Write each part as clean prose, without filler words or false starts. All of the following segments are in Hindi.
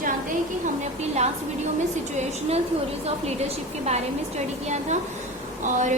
जानते हैं कि हमने अपनी लास्ट वीडियो में सिचुएशनल थ्योरीज ऑफ लीडरशिप के बारे में स्टडी किया था और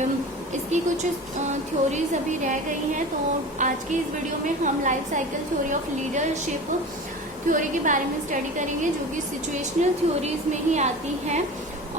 इसकी कुछ थ्योरीज अभी रह गई हैं। तो आज की इस वीडियो में हम life cycle theory of leadership theory के बारे में स्टडी करेंगे, जो कि सिचुएशनल थ्योरीज में ही आती हैं।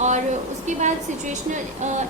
और उसके बाद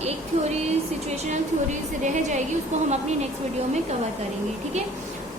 एक थ्योरी सिचुएशनल थ्योरीज रह जाएगी, उसको हम अपनी नेक्स्ट वीडियो में कवर करेंगे। ठीक है,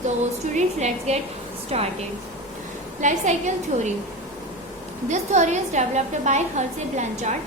तो students let's get started. Life cycle theory, this theory is developed by Hersey Blanchard.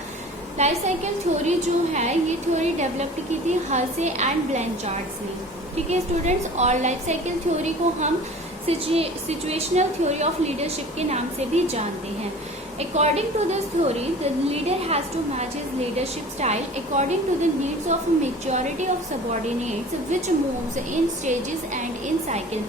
Life cycle theory जो है ये थ्योरी डेवलप्ड की थी हर्से एंड ब्लैंचार्ड ने। ठीक है स्टूडेंट्स, और लाइफ साइकिल थ्योरी को हम सिचुएशनल थ्योरी ऑफ लीडरशिप के नाम से भी जानते हैं। According to this theory, the leader has to match his leadership style according to the needs of maturity of subordinates, which moves in stages and in cycle.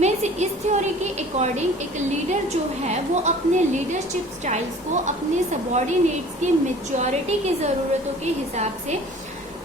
Means इस थ्योरी के अकॉर्डिंग एक लीडर जो है वो अपने लीडरशिप स्टाइल्स को अपने सबॉर्डिनेट्स की मेच्योरिटी की ज़रूरतों के हिसाब से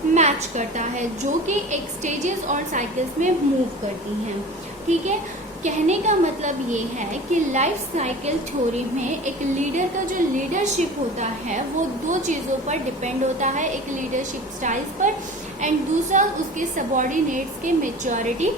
मैच करता है, जो कि एक स्टेजेस और साइकिल्स में मूव करती हैं। ठीक है, कहने का मतलब ये है कि लाइफ साइकिल थ्योरी में एक लीडर का जो लीडरशिप होता है वो दो चीज़ों पर डिपेंड होता है, एक लीडरशिप स्टाइल्स पर एंड दूसरा उसके सबॉर्डिनेट्स के मेच्योरिटी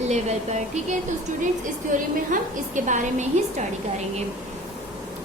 लेवल पर। ठीक है, तो स्टूडेंट्स इस थ्योरी में हम इसके बारे में ही स्टडी करेंगे।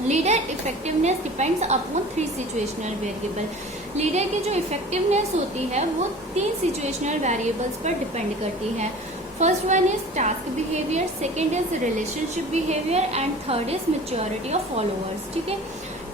Leader effectiveness depends upon 3 situational variable. Leader की जो इफेक्टिवनेस होती है वो 3 सिचुएशनल वेरिएबल्स पर डिपेंड करती है। First one is task behaviour, second is relationship behaviour and third is maturity of followers. ठीक है,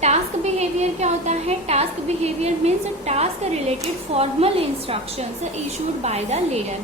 टास्क बिहेवियर क्या होता है? Task behaviour means task related formal instructions issued by the leader.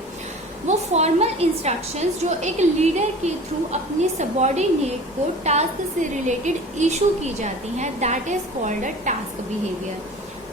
वो फॉर्मल इंस्ट्रक्शंस जो एक लीडर के थ्रू अपने सबॉर्डिनेट को टास्क से रिलेटेड इशू की जाती हैं, that is called a task behaviour.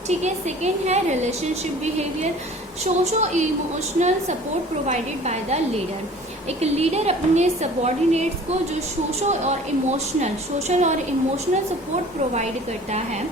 ठीक है, सेकेंड है relationship behaviour, socio emotional support provided by the leader. एक लीडर अपने सबॉर्डिनेट्स को जो सोशल और इमोशनल सपोर्ट प्रोवाइड करता है,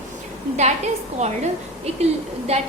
दैट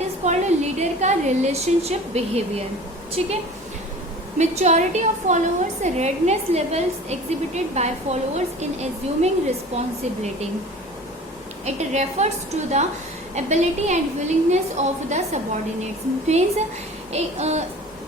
इज कॉल्ड लीडर का रिलेशनशिप बिहेवियर। ठीक है, maturity of followers, readiness levels exhibited by followers in assuming responsibility. It refers to the ability and willingness of the subordinates. Means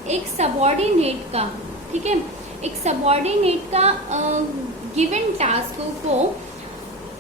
एक सबॉर्डिनेट का, ठीक है, एक सबॉर्डिनेट का गिवन टास्क को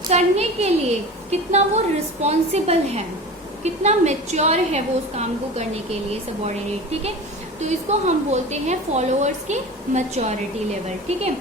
करने के लिए कितना वो रिस्पॉन्सिबल है, कितना मेच्योर है वो उस काम को करने के लिए सबॉर्डिनेट। ठीक है, तो इसको हम बोलते हैं फॉलोअर्स की मैच्योरिटी लेवल। ठीक है,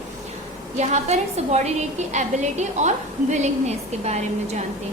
यहाँ पर सबॉर्डिनेट की एबिलिटी और विलिंगनेस के बारे में जानते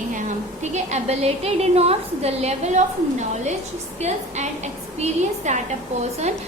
हैं हम। ठीक है, ability denotes the level of knowledge, skills and experience that a person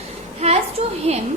has to him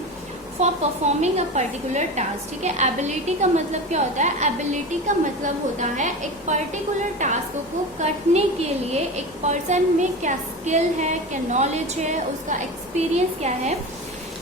for performing a particular task. ठीक है, एबिलिटी का मतलब क्या होता है? एबिलिटी का मतलब होता है एक पर्टिकुलर टास्क को करने के लिए एक पर्सन में क्या स्किल है, क्या नॉलेज है, उसका एक्सपीरियंस क्या है,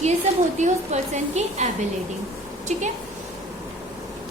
ये सब होती है उस पर्सन की एबिलिटी। ठीक है,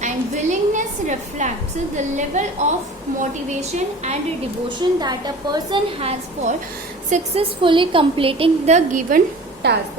and willingness reflects the level of motivation and devotion that a person has for successfully completing the given task.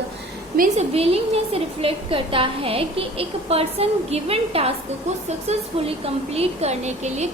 Means willingness reflect करता है कि एक पर्सन गिवन टास्क को सक्सेसफुली कंप्लीट करने के लिए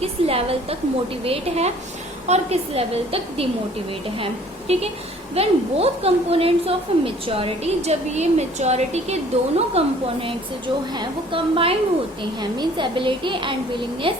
किस लेवल तक मोटिवेट है और किस लेवल तक डिमोटिवेट है। ठीक है, when both components of maturity, जब ये मेच्योरिटी के दोनों कंपोनेंट्स जो हैं वो कंबाइंड होते हैं, means ability and willingness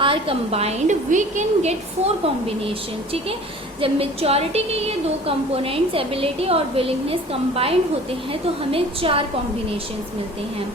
are combined, we can get 4 combination. ठीक है, जब मेच्योरिटी के ये 2 कंपोनेंट्स एबिलिटी और विलिंगनेस कंबाइंड होते हैं तो हमें 4 कॉम्बिनेशंस मिलते हैं।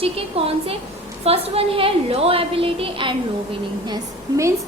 ठीक है, कौन से? फर्स्ट वन है low ability and low willingness. Means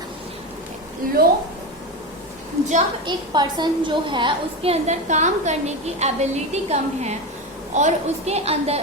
low, जब एक पर्सन जो है उसके अंदर काम करने की एबिलिटी कम है और उसके अंदर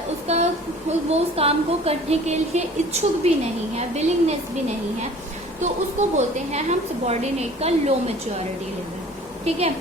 वो उस काम को करने के लिए इच्छुक भी नहीं है, विलिंगनेस भी नहीं है, तो उसको बोलते हैं हम सबॉर्डिनेट का लो मैच्योरिटी लेवल। ठीक है,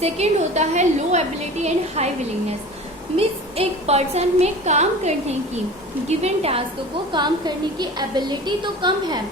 सेकंड होता है low ability and high willingness. Means एक पर्सन में काम करने की, गिवन टास्क को काम करने की एबिलिटी तो कम है,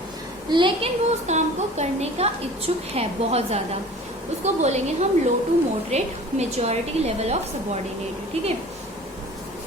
लेकिन वो उस काम को करने का इच्छुक है बहुत ज्यादा, उसको बोलेंगे हम low to moderate maturity level of subordinate. ठीक है,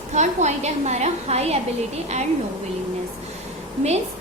थर्ड पॉइंट है हमारा high ability and low willingness. Means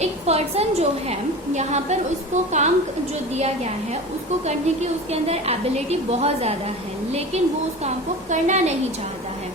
एक पर्सन जो है यहाँ पर उसको काम जो दिया गया है उसको करने की उसके अंदर एबिलिटी बहुत ज्यादा है, लेकिन वो उस काम को करना नहीं चाहता है।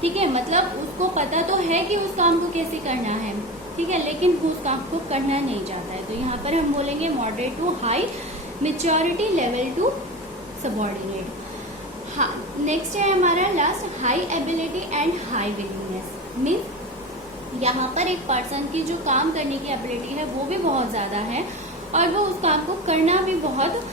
ठीक है, मतलब उसको पता तो है कि उस काम को कैसे करना है, ठीक है, लेकिन वो उस काम को करना नहीं चाहता है। तो यहाँ पर हम बोलेंगे moderate to high maturity level to subordinate. हाँ, नेक्स्ट है हमारा last high ability and high willingness. Means यहाँ पर एक पर्सन की जो काम करने की एबिलिटी है वो भी बहुत ज्यादा है और वो उस काम को करना भी बहुत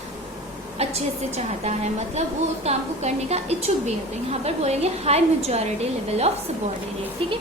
अच्छे से चाहता है, मतलब वो उस काम को करने का इच्छुक भी है। तो यहाँ पर बोलेंगे high maturity level of subordinate. ठीक है,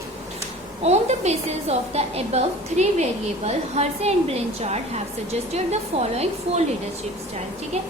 on the basis of the above 3 variable, Hersey and Blanchard have suggested the following 4 leadership style. ठीक है,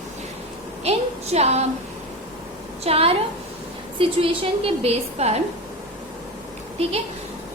इन चार सिचुएशन के बेस पर, ठीक है,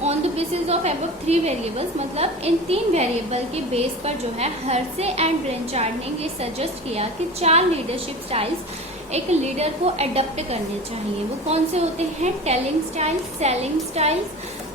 on the basis of above 3 variables, मतलब इन 3 वेरिएबल के बेस पर जो है हर्से एंड ब्लैंचार्ड ने ये सजेस्ट किया कि 4 लीडरशिप स्टाइल्स एक लीडर को अडॉप्ट करने चाहिए। वो कौन से होते हैं? Telling style, selling styles,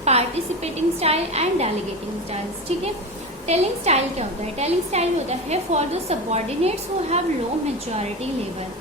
participating style and delegating styles. ठीक है, टेलिंग स्टाइल क्या होता है? टेलिंग स्टाइल होता है for the subordinates who have low maturity level,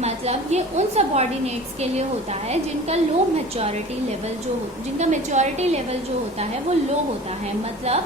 मतलब ये उन सबऑर्डिनेट्स के लिए होता है जिनका लो मैच्योरिटी लेवल जिनका मैच्योरिटी लेवल जो होता है वो लो होता है, मतलब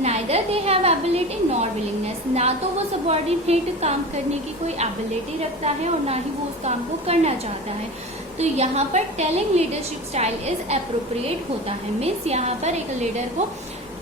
neither they have ability nor willingness, ना तो वो सबऑर्डिनेट काम करने की कोई एबिलिटी रखता है और ना ही वो उस काम को करना चाहता है। तो यहाँ पर telling leadership style is appropriate होता है। मीन्स यहाँ पर एक लीडर को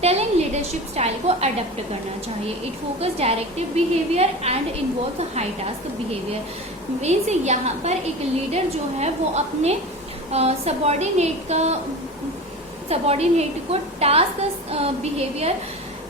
टेलिंग लीडरशिप स्टाइल को अडॉप्ट करना चाहिए। It focus directive behaviour and involve high task behaviour. Means यहाँ पर एक लीडर जो है वो अपने सबऑर्डिनेट को टास्क बिहेवियर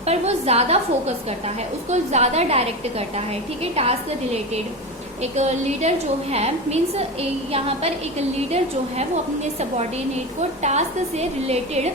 पर वो ज्यादा फोकस करता है, उसको ज्यादा डायरेक्ट करता है। ठीक है, टास्क रिलेटेड एक लीडर जो है, मीन्स यहाँ पर एक लीडर जो है वो अपने सबऑर्डिनेट को टास्क से रिलेटेड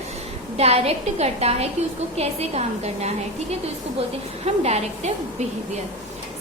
डायरेक्ट करता है कि उसको कैसे काम करना है। ठीक है, तो इसको बोलते हैं हम डायरेक्टिव बिहेवियर।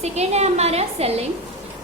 सेकेंड है हमारा selling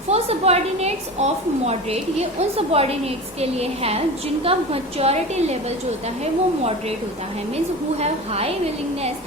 for subordinates of moderate. ये उन सबऑर्डिनेट्स के लिए है जिनका मैच्योरिटी लेवल जो होता है वो मॉडरेट होता है। Means who have high willingness,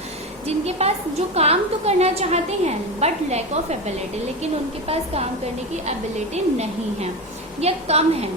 जिनके पास जो काम तो करना चाहते हैं बट लैक ऑफ एबिलिटी, लेकिन उनके पास काम करने की एबिलिटी नहीं है या कम है,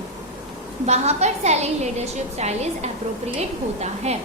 वहां पर selling leadership style is appropriate होता है।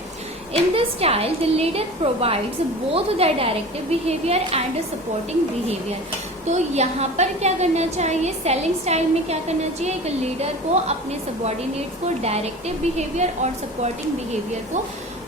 In this style, the leader provides both the directive behavior and the supporting behavior. तो यहाँ पर क्या करना चाहिए? सेलिंग स्टाइल में क्या करना चाहिए? एक लीडर को अपने सबऑर्डिनेट्स को डायरेक्टिव बिहेवियर और सपोर्टिंग बिहेवियर को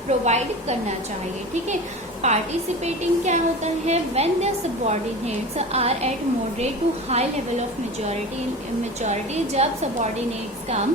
प्रोवाइड करना चाहिए। ठीक है, पार्टिसिपेटिंग क्या होता है? When the subordinates are at moderate to high level of maturity, जब सबऑर्डिनेट्स का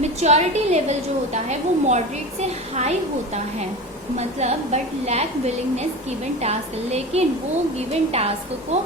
मैच्योरिटी लेवल जो होता है वो मॉडरेट से हाई होता है, मतलब but lack willingness given task, लेकिन वो गिवन टास्क को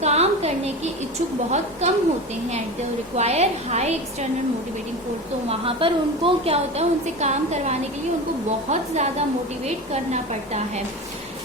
काम करने के इच्छुक बहुत कम होते हैं। They require high external motivating force, तो वहां पर उनको क्या होता है? उनसे काम करवाने के लिए उनको बहुत ज्यादा मोटिवेट करना पड़ता है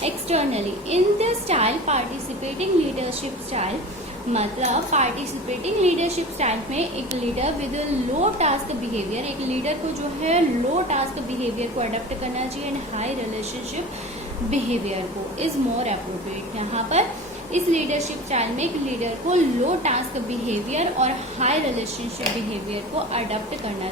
externally. In this style participating leadership style, मतलब पार्टिसिपेटिंग लीडरशिप स्टाइल में एक leader with low task behaviour, एक लीडर को जो है लो टास्क बिहेवियर को अडॉप्ट करना चाहिए एंड हाई रिलेशनशिप बिहेवियर को इज मोर अप्रोप्रिएट। यहाँ पर इस लीडरशिप स्टाइल में एक लीडर को लो टास्क बिहेवियर और हाई रिलेशनशिप बिहेवियर को अडॉप्ट करना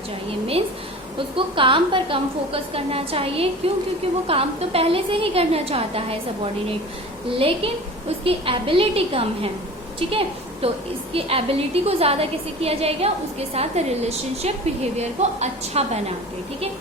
चाहिए। मीन्स उसको काम पर कम फोकस करना चाहिए। क्यों? क्योंकि वो काम तो पहले से ही करना चाहता है सबऑर्डिनेट, लेकिन उसकी एबिलिटी कम है। ठीक है, तो इसकी एबिलिटी को ज्यादा कैसे किया जाएगा? उसके साथ रिलेशनशिप बिहेवियर को अच्छा बना के। ठीक है,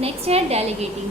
नेक्स्ट है delegating.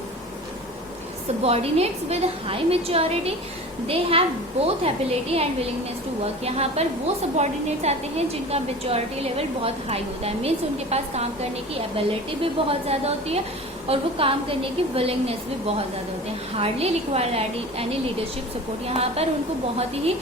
Subordinates with high maturity they have both ability and willingness to work. यहाँ पर वो सबऑर्डिनेट्स आते हैं जिनका मैच्योरिटी लेवल बहुत हाई होता है, मीन्स उनके पास काम करने की एबिलिटी भी बहुत ज्यादा होती है और वो काम करने की विलिंगनेस भी बहुत ज्यादा होते हैं। Hardly required any leadership support, यहाँ पर उनको बहुत ही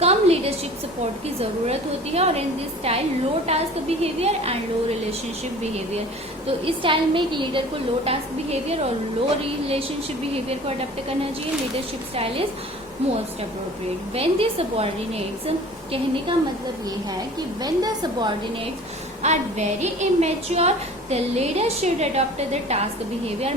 कम लीडरशिप सपोर्ट की जरूरत होती है। और in this style low task behaviour and low relationship behaviour, तो इस स्टाइल में एक लीडर को लो टास्क बिहेवियर और लो रिलेशनशिप बिहेवियर को अडॉप्ट करना चाहिए। Leadership style is most appropriate. When the subordinates, कहने का मतलब ये है कि when the subordinates are very immature the leader should adopt the task behaviour.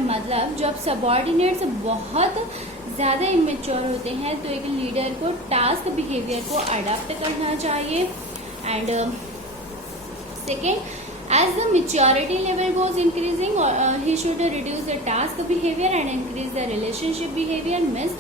मतलब जब सबऑर्डिनेट्स बहुत ज्यादा इमेच्योर होते हैं तो एक लीडर को टास्क बिहेवियर को अडॉप्ट करना चाहिए। And second, as the maturity level goes increasing, he should reduce the task behavior and increase the relationship behavior। means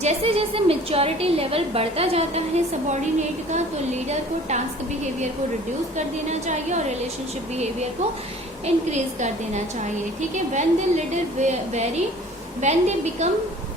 जैसे जैसे मेच्योरिटी लेवल बढ़ता जाता है सबऑर्डिनेट का तो लीडर को टास्क बिहेवियर को रिड्यूस कर देना चाहिए और रिलेशनशिप बिहेवियर को इंक्रीज कर देना चाहिए। ठीक है। When they become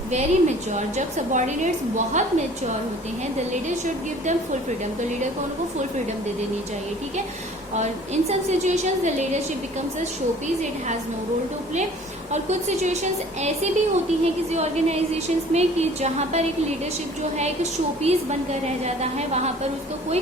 very mature, जब सबऑर्डिनेट्स बहुत मेच्योर होते हैं, the leader should give them full freedom, तो लीडर को उनको फुल फ्रीडम दे देनी चाहिए। ठीक है। और in some situations the leadership becomes a showpiece, it has no role to play. और कुछ सिचुएशंस ऐसे भी होती हैं किसी ऑर्गेनाइजेशंस में कि जहां पर एक लीडरशिप जो है एक शोपीस बनकर रह जाता है, वहां पर उसको कोई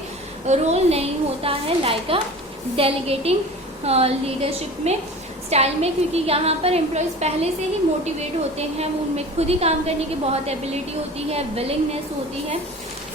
रोल नहीं होता है, लाइक अ डेलीगेटिंग लीडरशिप में स्टाइल में, क्योंकि यहाँ पर एम्प्लॉयज पहले से ही मोटिवेट होते हैं, उनमें खुद ही काम करने की बहुत एबिलिटी होती है, विलिंगनेस होती है,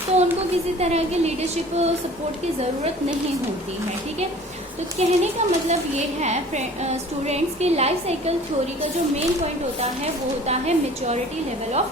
तो उनको किसी तरह के लीडरशिप सपोर्ट की ज़रूरत नहीं होती है। ठीक है। तो कहने का मतलब ये है स्टूडेंट्स की लाइफ साइकिल थ्योरी का जो मेन पॉइंट होता है वो होता है मेच्योरिटी लेवल ऑफ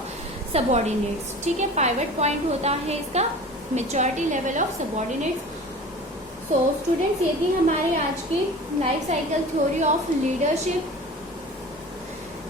सबऑर्डिनेट्स। ठीक है। पाइवट पॉइंट होता है इसका maturity level of subordinates. So students, ये थी हमारे आज की life cycle theory of leadership.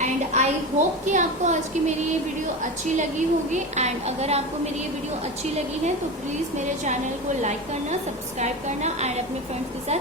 And I hope कि आपको आज की मेरी ये वीडियो अच्छी लगी होगी। एंड अगर आपको मेरी ये वीडियो अच्छी लगी है तो प्लीज़ मेरे चैनल को लाइक करना, सब्सक्राइब करना एंड अपने फ्रेंड्स के साथ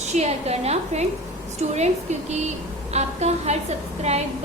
शेयर करना। स्टूडेंट्स, क्योंकि आपका हर सब्सक्राइब,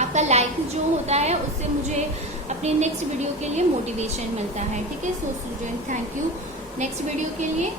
आपका लाइक जो होता है उससे मुझे अपनी नेक्स्ट वीडियो के लिए मोटिवेशन मिलता है। ठीक है। So student, thank you next video के लिए।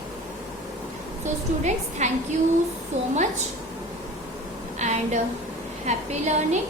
So students, thank you so much and happy learning.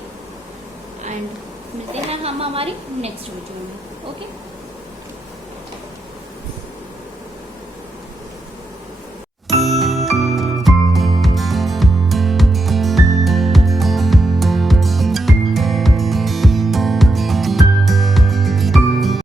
And मिलते हैं हम हमारी नेक्स्ट वीडियो में। ओके।